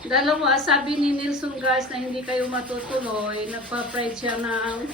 Dalawa, sabi ni Nilsson guys na hindi kayo matutuloy. Nagpa-fry siya ng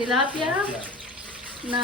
tilapia na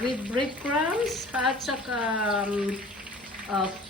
with breadcrumbs at saka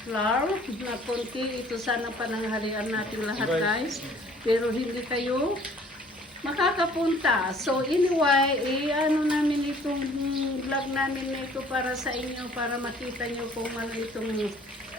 flour na konti. Ito sana pananghalian natin lahat guys. Pero hindi kayo makakapunta. So anyway, ano namin itong vlog namin na ito para sa inyo, para makita nyo kung ano itong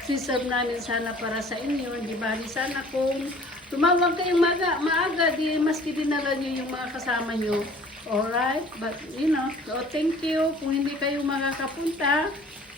siserve namin sana para sa inyo. Di ba? Sana kung tumawag kayong maaga, di maski dinala nyo yung mga kasama nyo. Alright? But you know, so thank you. Kung hindi kayo makakapunta,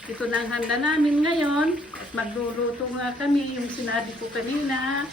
ito na ang handa namin ngayon. At magluluto nga kami, yung sinabi ko kanina,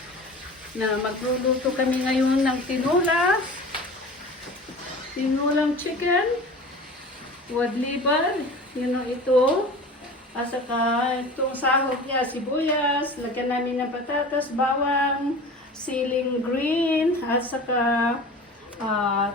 na magluluto kami ngayon ng tinulang chicken with liver, ito, at saka itong sahog niya, sibuyas, lagyan namin ng patatas, bawang, siling green, at saka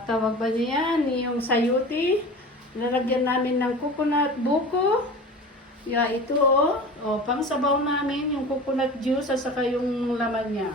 tawag ba niya yan, yung sayuti, lalagyan namin ng coconut buko, ito pang sabaw namin, yung coconut juice, at saka yung laman niya.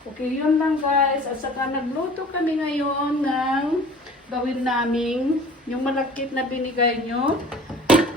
Okay, yun lang guys. At saka nagluto kami ngayon ng gawin naming yung malakit na binigay nyo.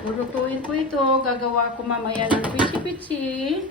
Lutuin ko ito. Gagawa ko mamaya ng pichi-pichi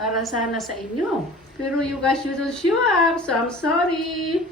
para sana sa inyo. Pero you guys you don't show up, so I'm sorry.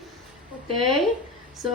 Okay? So,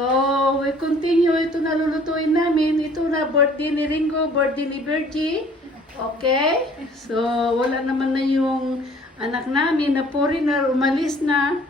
we continue. Ito na lulutuin namin. Ito na birthday ni Ringo, birthday ni Virgie. Okay? So, wala naman na yung anak namin na foreigner, umalis na.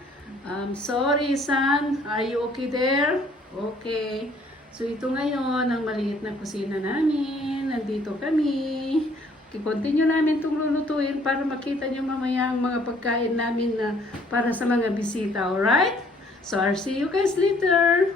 Sorry son, are you okay there? Okay. So ito ngayon ang maliit na kusina namin. Nandito kami. Okay, continue namin itong lulutuin para makita nyo mamaya ang mga pagkain namin na para sa mga bisita. Alright? So I'll see you guys later.